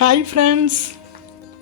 Hi friends,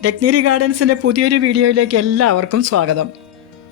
ടെക്നീരി ഗാർഡൻസിൻ്റെ പുതിയൊരു വീഡിയോയിലേക്ക് എല്ലാവർക്കും സ്വാഗതം.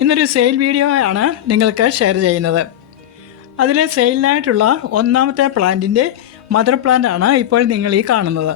ഇന്നൊരു സെയിൽ വീഡിയോ ആണ് നിങ്ങൾക്ക് ഷെയർ ചെയ്യുന്നത്. അതിലെ സെയിലിനായിട്ടുള്ള ഒന്നാമത്തെ പ്ലാന്റിൻ്റെ മദർ പ്ലാന്റ് ആണ് ഇപ്പോൾ നിങ്ങൾ ഈ കാണുന്നത്.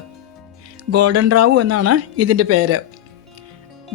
ഗോൾഡൻ റാവു എന്നാണ് ഇതിൻ്റെ പേര്.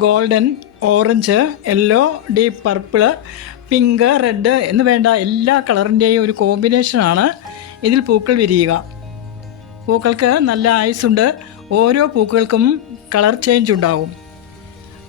Golden, orange, yellow, deep purple, pink, red എന്ന് വേണ്ട എല്ലാ കളറിൻ്റെയും ഒരു കോമ്പിനേഷനാണ് ഇതിൽ പൂക്കൾ വിരിയുക. പൂക്കൾക്ക് നല്ല ആയുസ്സുണ്ട്. ഓരോ പൂക്കൾക്കും കളർ ചേഞ്ച് ഉണ്ടാവും.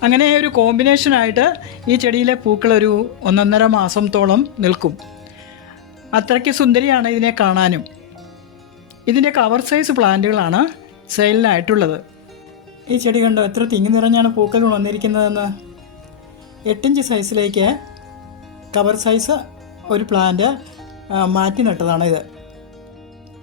അങ്ങനെ ഒരു കോമ്പിനേഷനായിട്ട് ഈ ചെടിയിലെ പൂക്കൾ ഒരു 1.5 മാസത്തോളം നിൽക്കും. അത്രയ്ക്ക് സുന്ദരിയാണ് ഇതിനെ കാണാനും. ഇതിൻ്റെ കവർ സൈസ് പ്ലാന്റുകളാണ് സെയിലിനായിട്ടുള്ളത്. ഈ ചെടി കണ്ടോ എത്ര തിങ്ങി നിറഞ്ഞാണ് പൂക്കൾ വന്നിരിക്കുന്നതെന്ന്. 8 ഇഞ്ച് സൈസിലേക്ക് കവർ സൈസ് ഒരു പ്ലാന്റ് മാറ്റി നട്ടതാണ് ഇത്.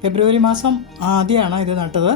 ഫെബ്രുവരി മാസം ആദ്യമാണ് ഇത് നട്ടത്.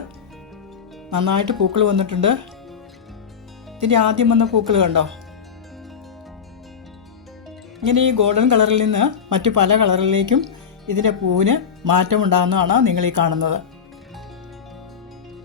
നന്നായിട്ട് പൂക്കൾ വന്നിട്ടുണ്ട്. ഇതിൻ്റെ ആദ്യം വന്ന പൂക്കൾ കണ്ടോ. ഇങ്ങനെ ഈ ഗോൾഡൻ കളറിൽ നിന്ന് മറ്റു പല കളറിലേക്കും ഇതിൻ്റെ പൂവിന് മാറ്റമുണ്ടാകുന്നതാണ് നിങ്ങൾ ഈ കാണുന്നത്.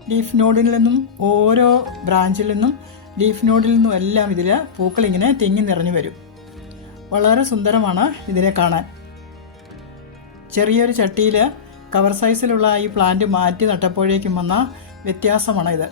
ലീഫ് നോഡിൽ നിന്നും ഓരോ ബ്രാഞ്ചിൽ നിന്നും ലീഫ് നോഡിൽ നിന്നും എല്ലാം ഇതിൽ പൂക്കൾ ഇങ്ങനെ തിങ്ങി നിറഞ്ഞു വരും. വളരെ സുന്ദരമാണ് ഇതിനെ കാണാൻ. ചെറിയൊരു ചട്ടിയിൽ കവർ സൈസിലുള്ള ഈ പ്ലാന്റ് മാറ്റി നട്ടപ്പോഴേക്കും വന്ന വ്യത്യാസമാണ് ഇത്.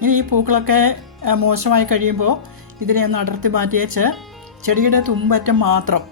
ഇനി ഈ പൂക്കളൊക്കെ മോശമായി കഴിയുമ്പോൾ ഇതിനെ ഒന്ന് അടർത്തി മാറ്റി വെച്ച് ചെടിയുടെ തുമ്പറ്റം മാത്രം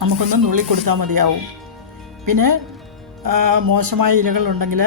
നമുക്കൊന്ന് നുള്ളിക്കൊടുത്താൽ മതിയാവും. പിന്നെ മോശമായ ഇലകളുണ്ടെങ്കിൽ,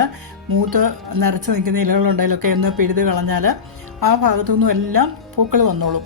മൂത്ത് നരച്ച് നിൽക്കുന്ന ഇലകളുണ്ടെങ്കിലൊക്കെ ഒന്ന് പിഴുത് കളഞ്ഞാൽ ആ ഭാഗത്തു നിന്നും എല്ലാം പൂക്കൾ വന്നോളും.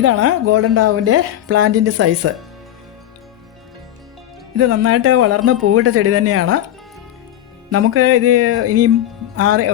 ഇതാണ് ഗോൾഡൻ റാവുവിൻ്റെ പ്ലാന്റിൻ്റെ സൈസ്. ഇത് നന്നായിട്ട് വളർന്ന് പൂവിട്ട ചെടി തന്നെയാണ്. നമുക്ക് ഇത് ഇനിയും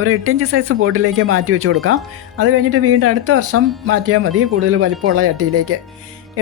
ഒരു 8 ഇഞ്ച് സൈസ് പോട്ടിലേക്ക് മാറ്റി വെച്ച് കൊടുക്കാം. അത് കഴിഞ്ഞിട്ട് വീണ്ടും അടുത്ത വർഷം മാറ്റിയാൽ മതി, കൂടുതൽ വലിപ്പമുള്ള ചട്ടിയിലേക്ക്.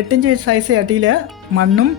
8 ഇഞ്ച് സൈസ് ചട്ടിയിൽ മണ്ണും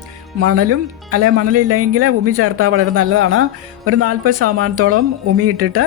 മണലും, അല്ലെ മണലില്ലെങ്കിൽ ഉമി ചേർത്താൽ വളരെ നല്ലതാണ്. ഒരു 40% ഉമി ഇട്ടിട്ട്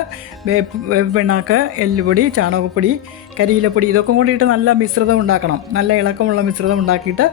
പിണ്ണാക്ക്, എല്ലുപൊടി, ചാണകപ്പൊടി, കരിയിലപ്പൊടി ഇതൊക്കെ കൂടിയിട്ട് നല്ല മിശ്രിതം ഉണ്ടാക്കണം. നല്ല ഇളക്കമുള്ള മിശ്രിതം ഉണ്ടാക്കിയിട്ട്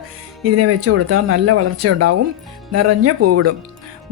ഇതിനെ വെച്ച് കൊടുത്താൽ നല്ല വളർച്ച ഉണ്ടാവും. നിറഞ്ഞ് പൂവിടും.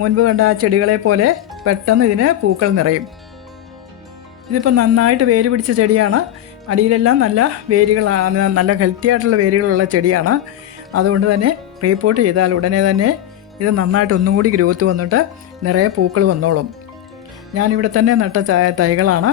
മുൻപ് കണ്ട ചെടികളെ പോലെ പെട്ടെന്ന് ഇതിന് പൂക്കൾ നിറയും. ഇതിപ്പോൾ നന്നായിട്ട് വേര് പിടിച്ച ചെടിയാണ്. അടിയിലെല്ലാം നല്ല വേരുകളാണ്, നല്ല ഹെൽത്തി ആയിട്ടുള്ള വേരുകളുള്ള ചെടിയാണ്. അതുകൊണ്ട് തന്നെ റീപോർട്ട് ചെയ്താൽ ഉടനെ തന്നെ ഇത് നന്നായിട്ട് ഒന്നും കൂടി ഗ്രോത്ത് വന്നിട്ട് നിറയെ പൂക്കൾ വന്നോളും. ഞാനിവിടെ തന്നെ നട്ട തൈകളാണ്.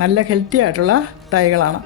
നല്ല ഹെൽത്തി ആയിട്ടുള്ള തൈകളാണ്.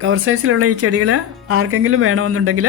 കവർ സൈസിലുള്ള ഈ ചെടികൾ ആർക്കെങ്കിലും വേണമെന്നുണ്ടെങ്കിൽ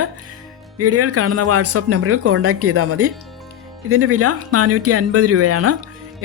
വീഡിയോയിൽ കാണുന്ന വാട്സാപ്പ് നമ്പറിൽ കോൺടാക്റ്റ് ചെയ്താൽ മതി. ഇതിൻ്റെ വില 450 രൂപയാണ്.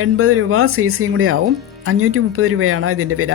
80 രൂപ CCയും കൂടി ആവും. 530 രൂപയാണ് ഇതിൻ്റെ വില.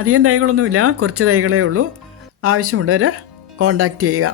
അധികം തൈകളൊന്നുമില്ല, കുറച്ച് തൈകളേ ഉള്ളൂ. ആവശ്യമുള്ളവർ കോൺടാക്റ്റ് ചെയ്യുക.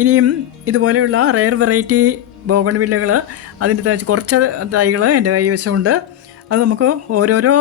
ഇനിയും ഇതുപോലെയുള്ള റെയർ വെറൈറ്റി ബോഗൺവില്ലകൾ, അതിൻ്റെ കുറച്ച് തൈകൾ എൻ്റെ കൈവശമുണ്ട്. അത് നമുക്ക് ഓരോരോ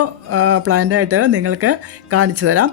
പ്ലാന്റായിട്ട് നിങ്ങൾക്ക് കാണിച്ചു തരാം.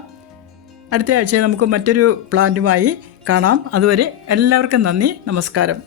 അടുത്ത ആഴ്ച നമുക്ക് മറ്റൊരു പ്ലാന്റുമായി കാണാം. അതുവരെ എല്ലാവർക്കും നന്ദി, നമസ്കാരം.